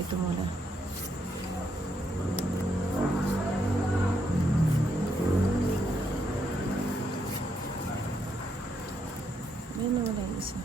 ito muna. Ayan na, wala yung isa.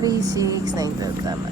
3,692, tama.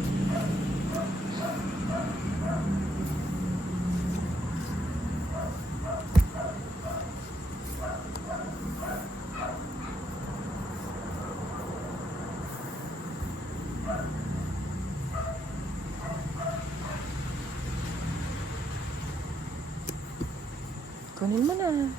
Kunin mo na.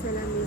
Salamin.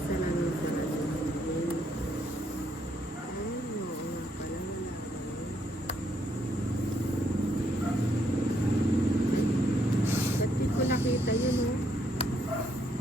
Dati ko nakita yun, oh.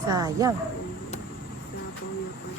Sayang. Sapaw niya pa.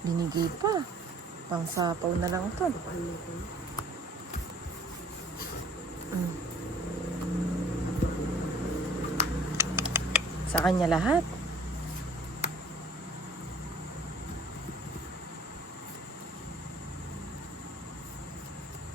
Binigay pa. Pang sapaw na lang to. Ano ko? Sa kanya lahat.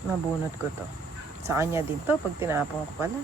Mabunot ko to. Sa kanya din to pag tinapon ko pala.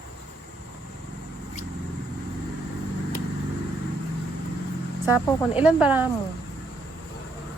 Sapaw ko na. Ilan bara mo?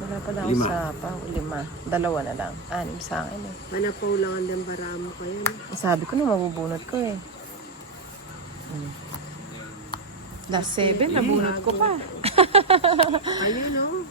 Wala pa daw 5. sapaw. 5. 2 na lang. 6 sa akin eh. Manapaw lang ang dambara mo kayo, no? Sabi ko na mabubunot ko eh. Last 7, nabunot ko pa. Ayun, no?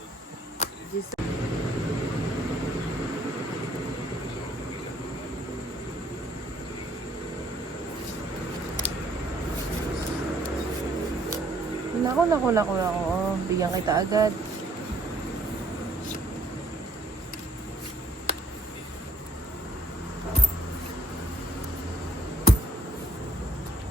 Naku. Oh, bigyan kita agad.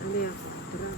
Ano yan? Tara.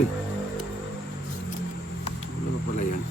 Uy. Ano ba pala yan?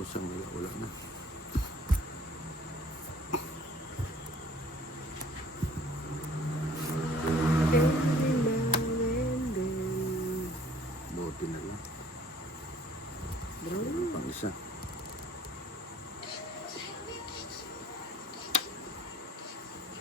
Kusang wala na. Buti na lang. Yan ang pang isa.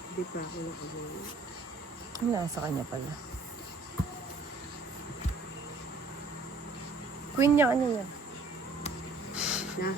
Hindi pa ako nakahuli. Nasa kanya pala. Queen niya kanya yan. Na?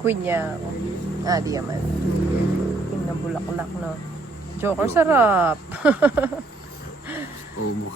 Queen niya ako. Diamond. Queen na bulaklak na. Joker, sarap. Oh, mo.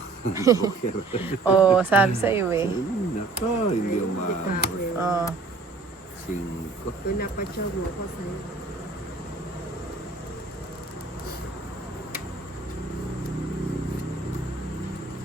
Joker. Oh, sabi sa iyo eh. Nako, hindi Hindi pa ako yun. Oh, 5. Kung napatsaw mo ko sa'yo.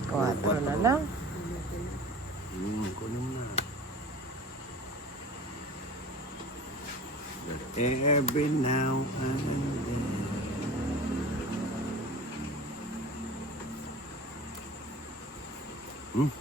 Quatro na lang. Kunin mo na. Every now and then.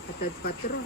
Atad patro.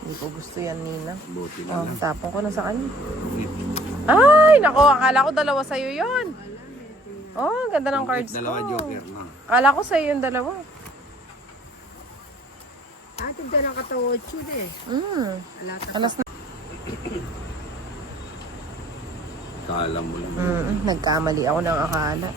Hindi ko gusto yan, Nina. Buti Oh, na lang. tapon ko na sa kanya. Wait. Ay, nako, akala ko dalawa sa'yo yun. Oh, ganda ng cards ko. Dalawa joker na. Akala ko sa'yo yung dalawa. Atid na ng katawad yun eh. Alata Alas na. Kala mo lang. Nagkamali ako ng akala.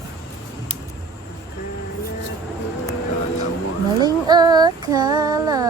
Kala mo. Maling akala.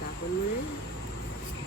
Tapon mo na yun.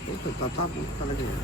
Ito, tatapon talaga yan.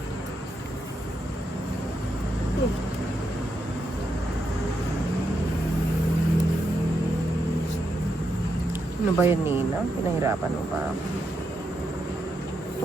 Ano ba yan, Nina? Pinahirapan mo pa ako.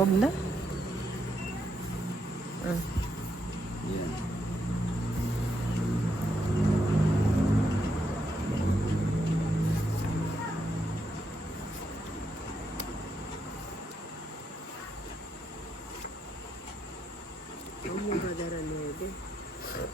Huwag na. Yan. Ang mura dara 9.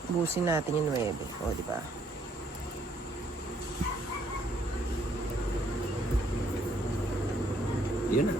Busin natin yung 9. O, di ba? Yun na.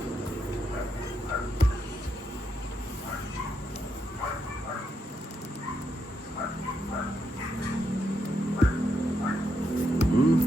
Hmm.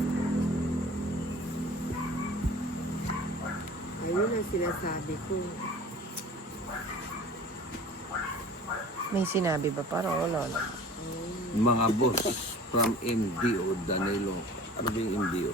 Ayun ang sinasabi ko. May sinabi ba? Parang wala na. Mga boss from MDO Danilo. Ano ba yung MDO?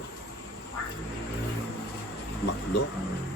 Macdo?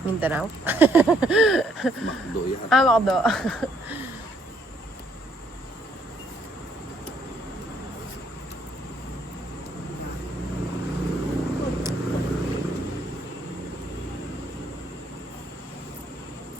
Mindanao? Macdo yan. Ah, Makdo.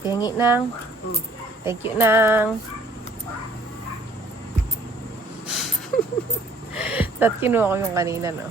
Tingi nang. Oh. Thank you nang. Tat kinuha ko yung kanina, no?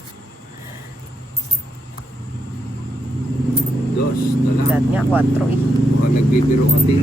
Dos na lang. Tat nga, 4 eh. Mukhang nagbibiro ka din.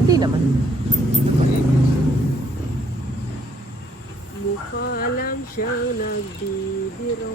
Hindi naman. Mukha lang siyang nagbibiro.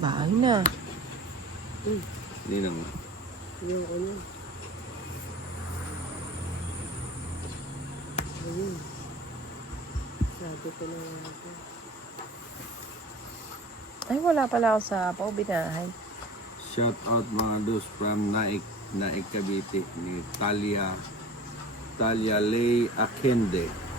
Bahay na. Hindi naman. Yung ano. Ayun. Sabi ko na nga ako. Ay, wala pala ako sa paubinahay. Shout out mga dos from Naik Cavite ni Talia Lay Akende.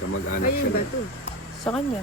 Kamag-anak Ayun siya. ba to? Sa kanya.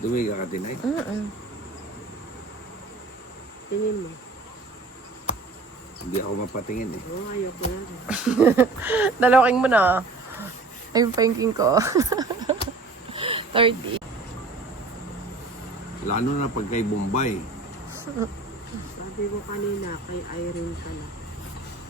Dumiga ka din ay. Tingin mo. Hindi ako mapatingin eh. Oo, ayoko lang. Dalawaking mo na. Ayun pa yung king ko. 30. Lalo na pag kay Bombay. Sabi ko kanina kay Irene ka na.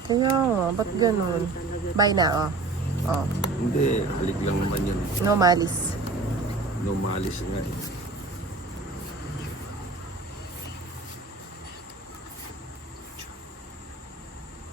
Kaya nga, ba't ganun? Talaga. Bye na, oh. Oh, Hindi, halik lang naman yun. no malis. No malis nga eh.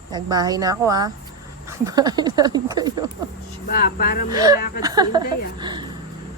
Nagbahay na ako, ah. Nagbahay na rin kayo. Ba, parang may lakad si Inday ah.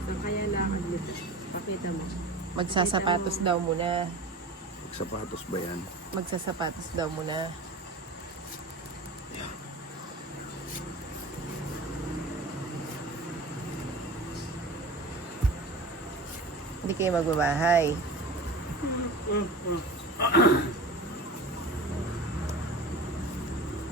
Saan kaya lakad nito? Pakita mo. Magsasapatos daw muna. Sapatos ba yan? Magsasapatos daw muna. Hindi kayo magbabahay.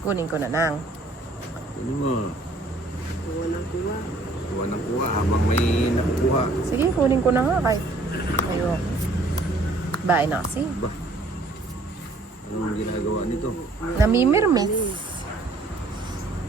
Kunin ko na nang. Ano mo? Kuha ng kuha. Kuha ng kuha habang may nakukuha. Sige, kunin ko na nga kahit. Ayoko. Bahay na kasi. Ba? Anong ginagawa nito? Namimirmis.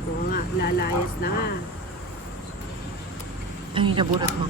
Oo nga, lalayas na nga. Ano yung naburat mo?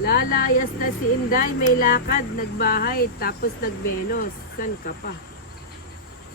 Lalayas na si Inday, may lakad, nagbahay, tapos nagbenos. San ka pa?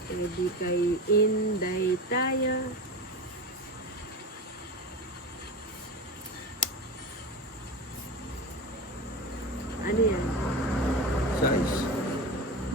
Eh di kay Inday tayo. Ano yan? Size.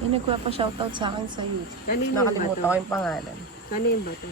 Eh, nagpapa-shoutout sa akin sa YouTube. Kanino ba Nakalimutan to? ko yung pangalan. Kanino ba to?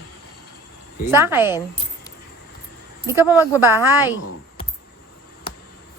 Okay. Sa akin. Di ka pa magbabahay. Oo.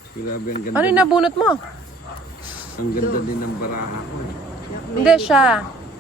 Grabe, ang ganda. Ano yung nabunot mo? Ang ganda din ng baraha ko eh. Hindi siya.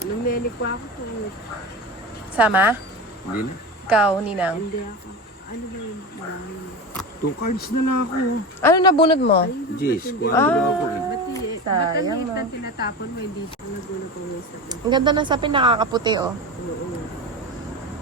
Lumeli ko ako to. Sama? Hindi na. Ikaw, Ninang. Hindi ako. Ano ba yung bahay mo? 2 cards na lang ako. Ano nabunot mo? Jeez, kuha Ah. na ako eh. Sayang, Ba't no? ang tinatapon mo, hindi siya nagulo ko ng isa to. Ang ganda ng sapin, nakakaputi, oh. Oo.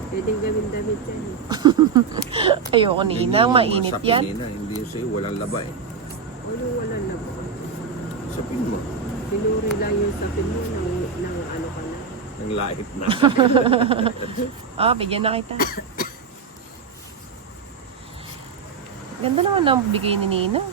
Pwedeng gawin damit yan. Ayoko, Ninang. Mainit yan. Sapin na, hindi yun sa'yo, walang laba eh. O yung walang labo. Sapin mo. Pinuri lang yung sapin mo ng ano ka na. Ang lahit na. Ah, bigyan na kita. Ganda naman ng bigay ni Ninang.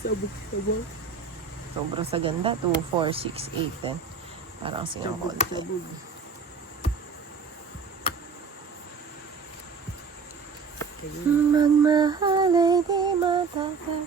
Sabog-sabog. Sobra sa ganda. 2, 4, 6, 8, 10. Parang kasi ng konti. Sabog-sabog. Magmahal ay di matagal.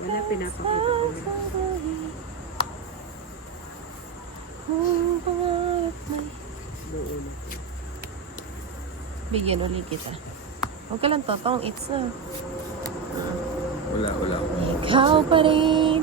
Wala, pinapakita ko rin. Doon. Bigyan ulit kita. Huwag ka lang totong, it's na. Wala. Ikaw pa rin.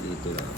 Dito lang.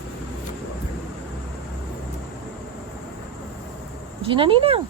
Gina Ninang.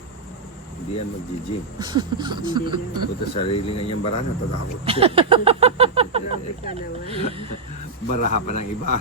Hindi yan mag-gym. Hindi na. Puta sarili nga niyang baraha, tatakot siya. Grabe ka naman. Baraha pa ng iba.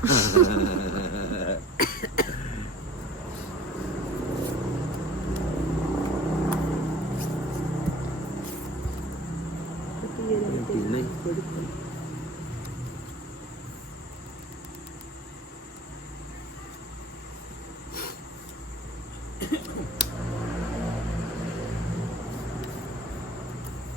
Ito yun ang Yung pilay. kulit ko.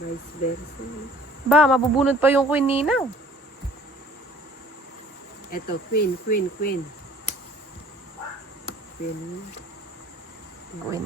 Vice versa. Ba, mabubunod pa yung Queen Ninang. Eto, queen. Queen. Queen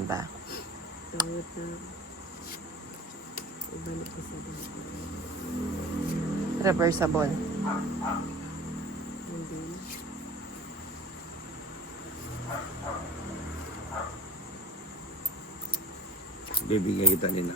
ba? Tawad na. Ibalik ko sa dito. Reversible. Hindi na. Bibigyan kita nila.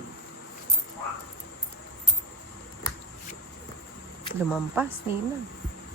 Lumampas, Ninang.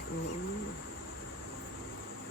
Oo.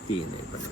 Tinay pa na.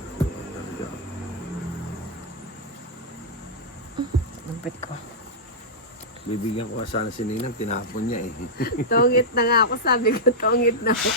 Lumpit ko. Bibigyan ko sana si Ninang, tinapon niya eh. Tongit na nga ako. Sabi ko, tongit na ako.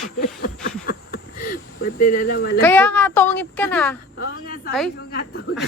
Puti na naman. Kaya nga, tongit ka na. Oo nga, sabi Ay. ko nga, tongit.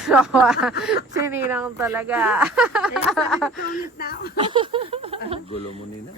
Si Ninang talaga. Ay, sabi ko, tongit na ako. Gulo mo Ninang.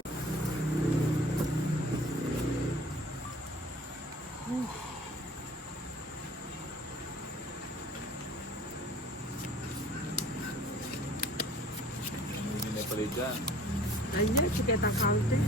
Anya, siketa counter.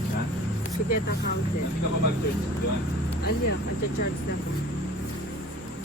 Siketa counter. Hindi ka pa mag-church doon. Anya, kanta-charge na ko.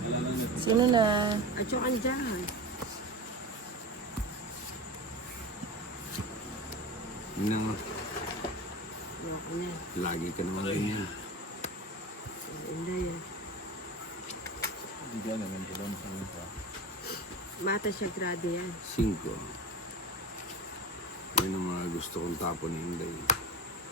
Wala lang yun. Sino na? At yung andyan. Ninang, Ayoko na. lagi ka naman ganyan. Hindi yan. Hindi ka naman sila masamang pa. Mata siya grado yan. 5. Yun ang mga gusto kong tapon ni Inday.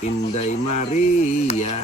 Inday Maria.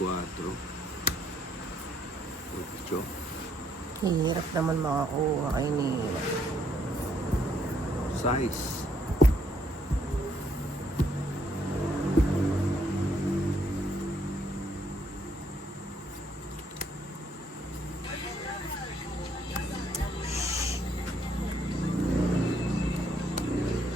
4. 8. Hirap naman makakuha kay Ninang. 6.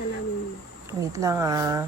Salamin. Wait lang ah.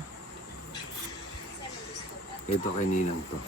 Ito kay Ninang to.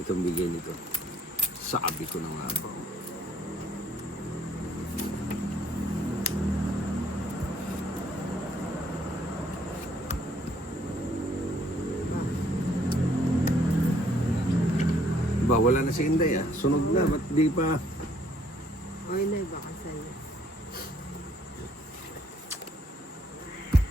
Itong bigay nito. Sabi ko na nga ba. Ba, wala na si Inday ah. Sunog na. Ba't di pa? Oy, na baka sa'yo.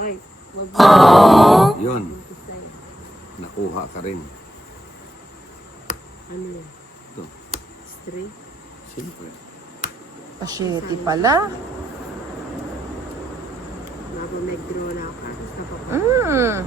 Oy, wag mo. Yun. Ito sa'yo. Nakuha ka rin. Ano yan? Ito. Straight? Siyempre. Asyeti pala. Bago nag-draw na ako. Tapos napapag.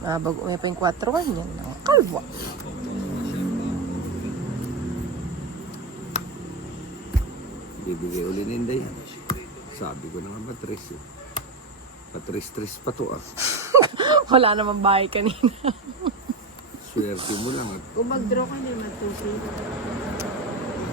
Bago may pa yung 4-1 yan. Kalwa. Bibigay uli ni Inday yan. Sabi ko na nga ba, 3 eh. Pa-3 pa to ah. Wala naman bahay kanina. Swerte mo lang at Kung mag-draw ka niya, matusin.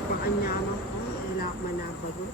Pakanyaman ko. Wala akong manabago.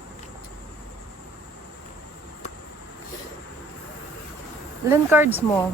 Ilan cards mo?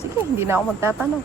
Sige, hindi na ako magtatanong.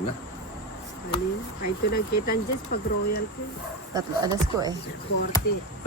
Na. Alin? Kahit ito nagkita dyan pag royal ko. Alas ko eh. 40.